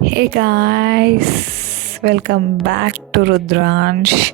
Hey guys, welcome back to Rudransh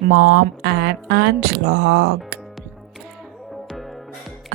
Mom and Anj Vlog.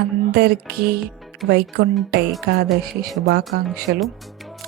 అందరికీ వైకుంఠ ఏకాదశి శుభాకాంక్షలు.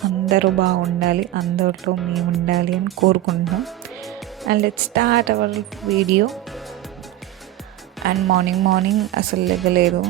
అందరూ బాగుండాలి, అందరిలో మేము ఉండాలి అని కోరుకుంటున్నాం. And let's start our video. And morning అసలు లెగలేదు,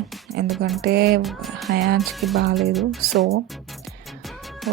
ఎందుకంటే హయాన్స్కి బాగాలేదు. సో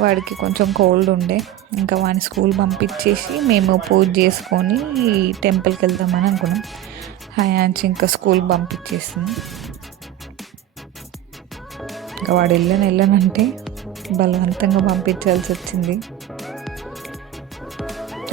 వాడికి కొంచెం కోల్డ్ ఉండే, ఇంకా వాడిని స్కూల్ పంపించేసి మేము పూజ చేసుకొని టెంపుల్కి వెళ్దామని అనుకున్నాం. హయాన్స్ ఇంకా స్కూల్ పంపించేసింది. ఇంకా వాడు వెళ్ళనంటే బలవంతంగా పంపించాల్సి వచ్చింది.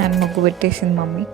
అని ముగ్గు పెట్టేసింది మమ్మీ.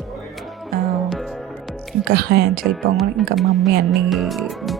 ఇంకా హయాన్స్ వెళ్ళిపోగానే ఇంకా మమ్మీ అన్ని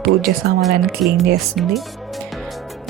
పూజ సామాన్లన్నీ క్లీన్ చేస్తుంది.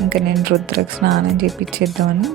ఇంకా నేను రుద్రకు స్నానం చేయించేద్దామని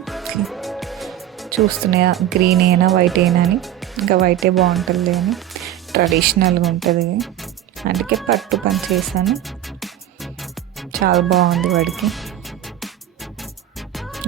చూస్తున్నా, గ్రీన్ అయినా వైట్ అయినా అని. ఇంకా వైటే బాగుంటుంది అని, ట్రెడిషనల్గా ఉంటుంది, అందుకే పట్టు పని చేశాను. చాలా బాగుంది వాడికి.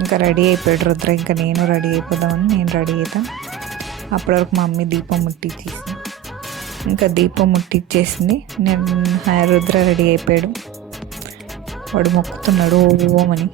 ఇంకా రెడీ అయిపోయాడు రుద్ర. ఇంకా నేను రెడీ అయిపోదామని నేను రెడీ అవుతాను. అప్పటి వరకు మా మమ్మీ దీపం ముట్టించేసింది. ఇంకా దీపం ముట్టించేసింది. నేను రుద్ర రెడీ అయిపోయాడు. వాడు మొక్కుతున్నాడు ఓమని.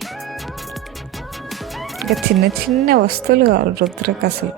ఇంకా చిన్న చిన్న వస్తువులు కావాలి రుద్రకు అసలు.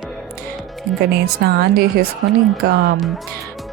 ఇంకా నేను స్నానం చేసేసుకొని ఇంకా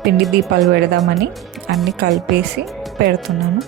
పిండి దీపాలు పెడదామని అన్నీ కలిపేసి పెడుతున్నాను.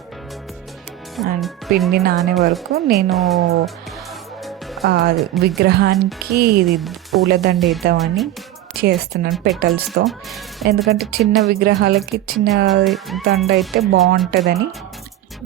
అండ్ పిండి నానే వరకు నేను విగ్రహానికి ఇది పూలదండ వేద్దామని చేస్తున్నాను పెటల్స్తో. ఎందుకంటే చిన్న విగ్రహాలకి చిన్న దండ అయితే బాగుంటుందని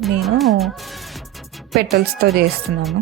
నేను పెటల్స్తో చేస్తున్నాను.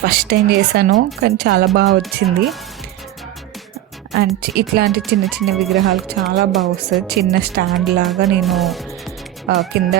ఫస్ట్ టైం చేశాను, కానీ చాలా బాగా వచ్చింది. అండ్ ఇట్లాంటి చిన్న చిన్న విగ్రహాలకు చాలా బాగా వస్తుంది. చిన్న స్టాండ్ లాగా నేను కింద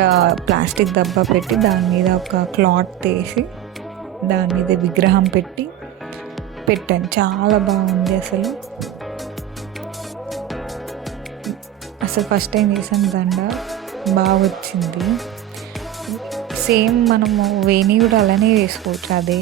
ప్లాస్టిక్ డబ్బా పెట్టి దాని మీద ఒక క్లాత్ వేసి దాని మీద విగ్రహం పెట్టాను. చాలా బాగుంది అసలు. ఫస్ట్ టైం చేశాను, దండ బాగా వచ్చింది. సేమ్ మనము వేణి కూడా అలానే వేసుకోవచ్చు, అదే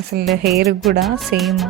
అసలు హెయిర్ కూడా సేమ్.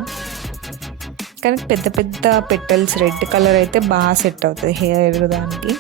కానీ పెద్ద పెద్ద పెటల్స్ రెడ్ కలర్ అయితే బాగా సెట్ అవుతుంది హెయిర్ దానికి.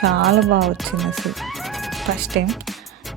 చాలా బాగా వచ్చింది అసలు ఫస్ట్ టైం.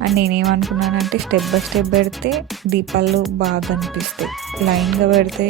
అండ్ నేనేమనుకున్నానంటే స్టెప్ బై స్టెప్ పెడితే దీపాలు బాగా అనిపిస్తాయి, లైన్గా పెడితే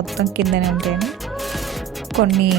మొత్తం కిందనే ఉంటాయని కొన్ని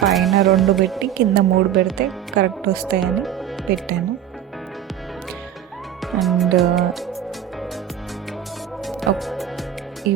పైన 2 పెట్టి కింద 3 పెడితే కరెక్ట్ వస్తాయని పెట్టాను. అండ్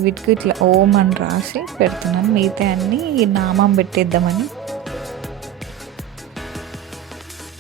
వీటికి ఇట్లా ఓం అని రాసి పెడుతున్నాను. మిగతా అన్నీ నామం పెట్టేద్దామని.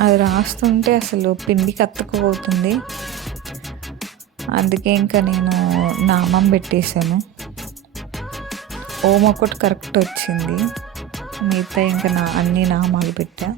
అది రాస్తుంటే అసలు పిండికి అతుక్కుపోతుంది, అందుకే ఇంకా నేను నామం పెట్టేశాను. ఓం ఒకటి కరెక్ట్ వచ్చింది, మిగతా ఇంకా అన్ని నామాలు పెట్టా.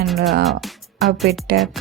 అండ్ అవి పెట్టాక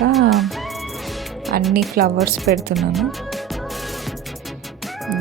అన్ని ఫ్లవర్స్ పెడుతున్నాను.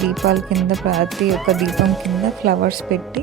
దీపాల కింద ప్రతి ఒక్క దీపం కింద ఫ్లవర్స్ పెట్టి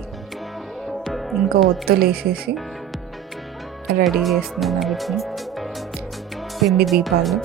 ఇంకా ఒత్తులు వేసేసి రెడీ చేస్తున్నాను వీటిని, పిండి దీపాలు.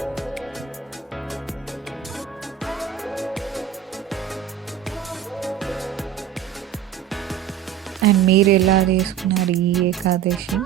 అండ్ మీరు ఎలా చేసుకున్నారు ఈ ఏకాదశి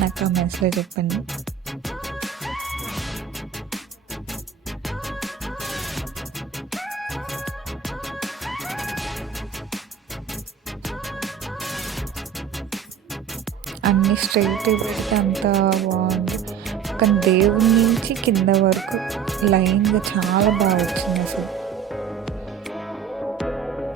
నాకు కామెంట్స్లో చెప్పండి. అన్ని స్ట్రైట్ పెడితే అంత బాగుంది, కానీ దేవుడి నుంచి కింద వరకు లైన్గా చాలా బాగా వచ్చింది అసలు.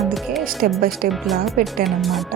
అందుకే స్టెప్ బై స్టెప్ లాగా పెట్టాను అన్నమాట.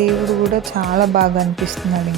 దేవుడు కూడా చాలా బాగా అనిపిస్తున్నాడు.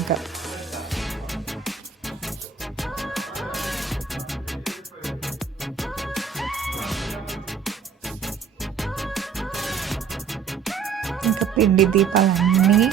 ఇంకా పిండి దీపాలన్నీ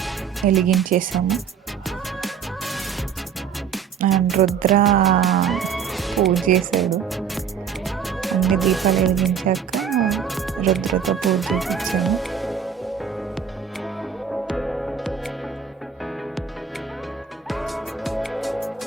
వెలిగించేసాము. అండ్ రుద్ర పూజ చేశాడు. అన్ని దీపాలు వెలిగించాక రుద్రతో పూజ చేయించాను.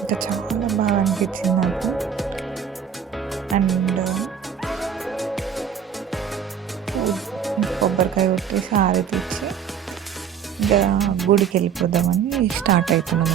ఇంకా చాలా బాగా అనిపించింది నాకు. అండ్ కొబ్బరికాయ కొట్టేసి హారతి ఇచ్చి ఇంకా గుడికి వెళ్ళిపోదామని స్టార్ట్ అవుతున్నాం.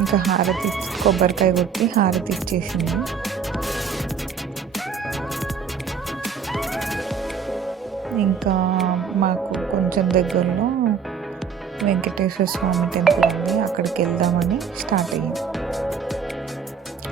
ఇంకా హారతి కొబ్బరికాయ కొట్టి హారతి ఇచ్చేసింది. ఇంకా మాకు కొంచెం దగ్గరలో వెంకటేశ్వర స్వామి టెంపుల్ ఉంది, అక్కడికి వెళ్దామని స్టార్ట్ అయ్యింది.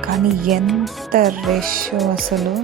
కానీ ఎంత రష్ అసలు,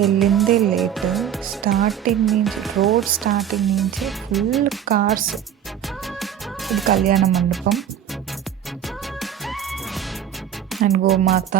వెళ్ళిందే లేట్. స్టార్టింగ్ నుంచి రోడ్ స్టార్టింగ్ నుంచి ఫుల్ కార్స్. ఇది కళ్యాణ మండపం అండ్ గోమాత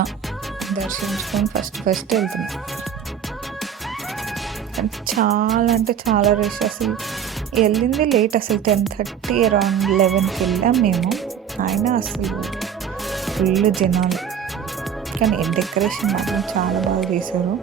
దర్శించుకొని ఫస్ట్ వెళ్తున్నాం. చాలా అంటే చాలా రష్. అసలు వెళ్ళింది లేట్, అసలు 10:30 అరౌండ్ 11కి వెళ్ళాం మేము. అయినా అసలు ఫుల్ జనాలు. కానీ డెకరేషన్ మాత్రం చాలా బాగా చేశారు.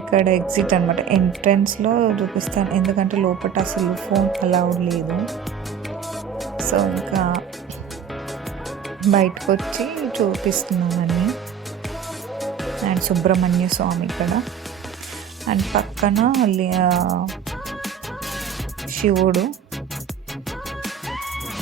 ఇక్కడ ఎగ్జిట్ అనమాట, ఎంట్రన్స్లో చూపిస్తాను, ఎందుకంటే లోపల అసలు ఫోన్ అలౌడ్ లేదు. సో ఇంకా బయటకు వచ్చి చూపిస్తున్నానని. అండ్ సుబ్రహ్మణ్య స్వామి ఇక్కడ, అండ్ పక్కన శివుడు.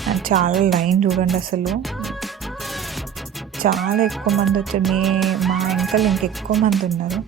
అండ్ చాలా లైన్ చూడండి, అసలు చాలా ఎక్కువ మంది వచ్చారు. మా వెనకాల ఇంకెక్కువ మంది ఉన్నారు.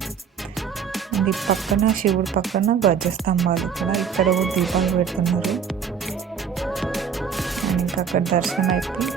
అండ్ ఈ పక్కన శివుడు పక్కన ధ్వజస్తంభాలు కూడా, ఇక్కడ కూడా దీపాలు పెడుతున్నారు. అండ్ ఇంకా అక్కడ దర్శనం అయిపోయి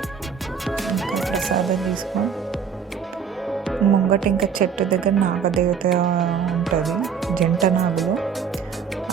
ఇంకా ప్రసాదం తీసుకొని ముంగట ఇంకా చెట్టు దగ్గర నాగదేవత ఉంటుంది, జంట నాగులు,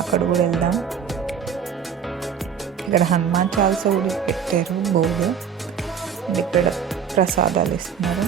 అక్కడ కూడా వెళ్దాం. ఇక్కడ హనుమాన్ చాలీసా కూడా పెట్టారు బోర్డు. అండ్ ఇక్కడ ప్రసాదాలు ఇస్తున్నారు.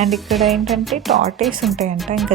అండ్ ఇక్కడ ఏంటంటే టార్టైస్ ఉంటాయంట. ఇంకా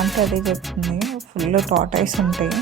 అంటే అదే చెప్తుంది, ఫుల్ టార్టైస్ ఉంటాయి.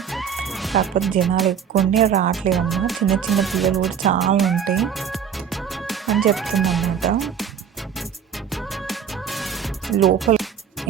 కాకపోతే జనాలు ఎక్కువ ఉండి రావట్లేదమ్మా, చిన్న చిన్న పిల్లలు కూడా చాలా ఉంటాయి అని చెప్తుందన్నమాట. లోపల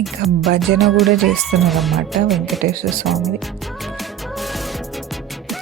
ఇంకా భజన కూడా చేస్తున్నారు అన్నమాట వెంకటేశ్వర స్వామిది.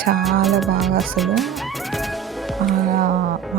చాలా బాగా అసలు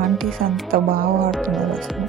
ఆంటీస్ అంత బాగా ఆడుతున్నారు అసలు.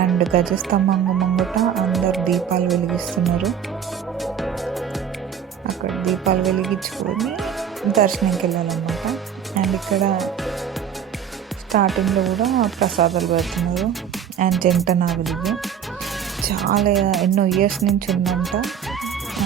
అండ్ గజస్తంభం ముంగట అందరు దీపాలు వెలిగిస్తున్నారు. అక్కడ దీపాలు వెలిగించుకొని దర్శనంకి వెళ్ళాలన్నమాట. అండ్ ఇక్కడ స్టార్టింగ్లో కూడా ప్రసాదాలు పెడుతున్నారు. అండ్ జంట నాగులు చాలా ఎన్నో ఇయర్స్ నుంచి ఉందంట.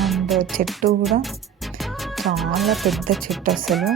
అండ్ చెట్టు కూడా చాలా పెద్ద చెట్టు అసలు.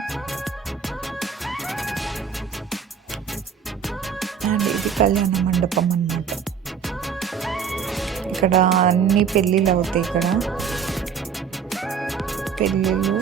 అండ్ ఇది కళ్యాణ మండపం అన్నమాట. ఇక్కడ అన్ని పెళ్ళిళ్ళు అవుతాయి. ఇక్కడ పెళ్ళిళ్ళు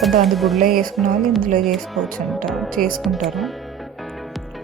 కొంతమంది గుడిలో చేసుకునే వాళ్ళు ఇందులో చేసుకుంటారు.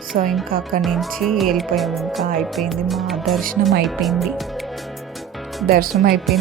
సో ఇంకా అక్కడి నుంచి వెళ్ళిపోయాము. ఇంకా అయిపోయింది, మా దర్శనం అయిపోయింది.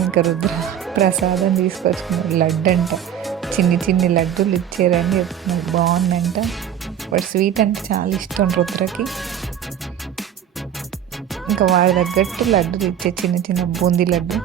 ఇంకా రుద్ర ప్రసాదం తీసుకొచ్చుకున్నారు. లడ్డు అంట, చిన్ని లడ్డూలు ఇచ్చారని చెప్తున్నారు, బాగుందంట. బట్ స్వీట్ అంటే చాలా ఇష్టం రుద్రకి. ఇంకా వాడి తగ్గట్టు లడ్డూలు ఇచ్చే, చిన్న బూందీ లడ్డు.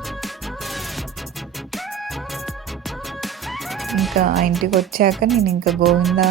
ఇంకా ఇంటికి వచ్చాక నేను ఇంకా గోవింద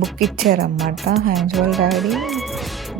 బుక్ ఇచ్చారన్నమాట. హ్యాండ్స్ డాడీ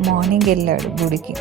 మార్నింగ్ వెళ్ళాడు గుడికి,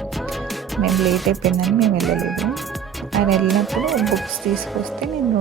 మేము లేట్ అయిపోయిందని మేము వెళ్ళలేదు. ఆయన వెళ్ళినప్పుడు బుక్స్ తీసుకొస్తే నేను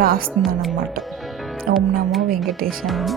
రాస్తున్నాను అన్నమాట, ఓం నమో వెంకటేశ అని.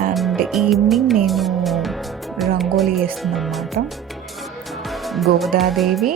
అండ్ ఈవినింగ్ నేను రంగోలీ వేస్తున్నాను అన్నమాట. గోదాదేవి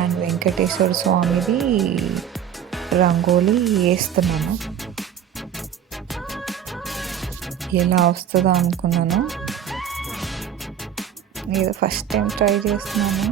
అండ్ వెంకటేశ్వర స్వామిది రంగోలీ వేస్తున్నాను. ఎలా వస్తుందో అనుకున్నాను, ఏదో ఫస్ట్ టైం ట్రై చేస్తున్నాను.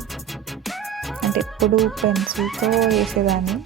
అంటే ఎప్పుడు పెన్సిల్తో వేసేదాన్ని.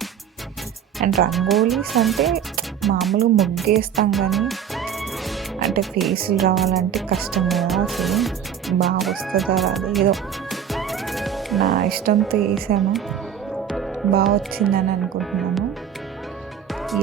అండ్ రంగోలీస్ అంటే మామూలుగా ముగ్గేస్తాం, కానీ అంటే ఫేసులు రావాలంటే కష్టం కదా. అసలు బాగా వస్తుందా రాదు, ఏదో నా ఇష్టంతో వేసాను, బాగా వచ్చిందని అనుకుంటున్నాను.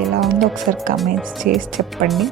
ఎలా ఉందో ఒకసారి కమెంట్స్ చేసి చెప్పండి.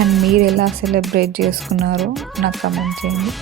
అండ్ మీరు ఎలా సెలబ్రేట్ చేసుకున్నారో నాకు కమెంట్ చేయండి.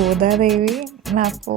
గోదాదేవి నాకు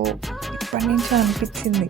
ఇప్పటి నుంచో అనిపించింది,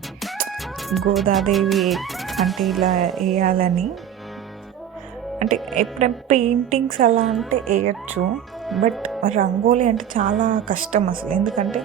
గోదాదేవి అంటే ఇలా వేయాలని. అంటే ఎప్పుడైనా పెయింటింగ్స్ అలా అంటే వేయచ్చు, బట్ రంగోలీ అంటే చాలా కష్టం అసలు. ఎందుకంటే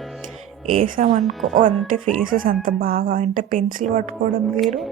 వేసామనుకో అంటే ఫేసెస్ అంత బాగా అంటే పెన్సిల్ పట్టుకోవడం వేరు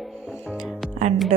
అండ్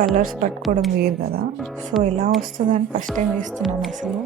కలర్స్ పట్టుకోవడం వేరు కదా. సో ఎలా వస్తుందని ఫస్ట్ టైం వేస్తున్నాను అసలు.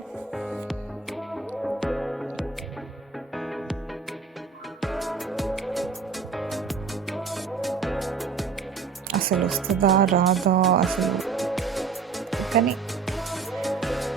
అసలు వస్తుందా రాదా అసలు. కానీ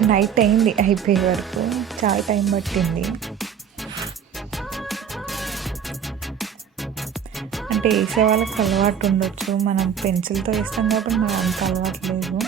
నైట్ అయింది అయిపోయే వరకు, చాలా టైం పట్టింది. అంటే వేసే వాళ్ళకి అలవాటు ఉండొచ్చు, మనం పెన్సిల్తో వేస్తాం కాబట్టి మనకు అంత అలవాటు లేదు.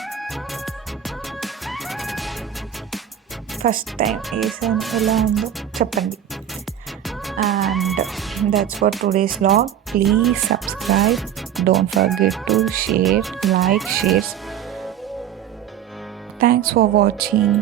ఫస్ట్ టైం వేసాను, ఎలా ఉందో చెప్పండి. And that's for today's vlog. Please subscribe. Don't forget to share, like, share. Thanks for watching.